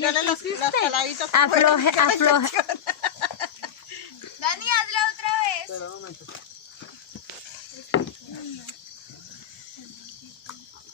tírale los caladitos. Afloje, afloje. Dani, hazlo otra vez. Espera un momento.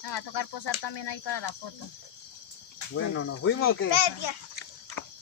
Me va a tocar posar también ahí para la foto. Bueno, ¿nos fuimos o qué? Betia.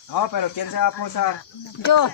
No, pero ¿quién se va a posar? Yo.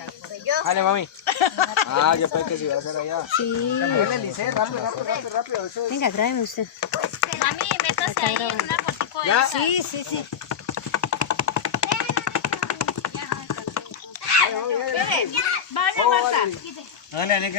Dale, mami. Ah, yo pensé que se iba a hacer allá. Sí. Dale, Lice, rápido, rápido, rápido, rápido. Eso es... Venga, grábeme usted. Mami, métase ahí en una fotico de ¿Ya? Sí, sí, sí. Vaya, Marta. Dale, dale, que...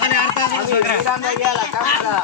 Dale, harta, mami, mirando allá a la cámara.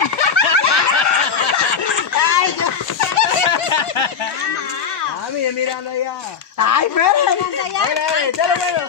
Mami, mirando allá. Ay, espérate. Dale, dale, dale, dale.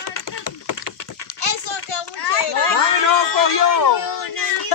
Eso, que un chelo. Mami, no cogió.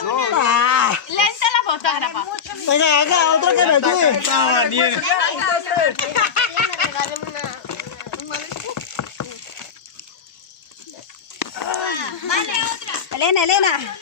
No, Lenta la fotógrafa. venga, haga otro que me ayude. Dale otra. Elena, Elena.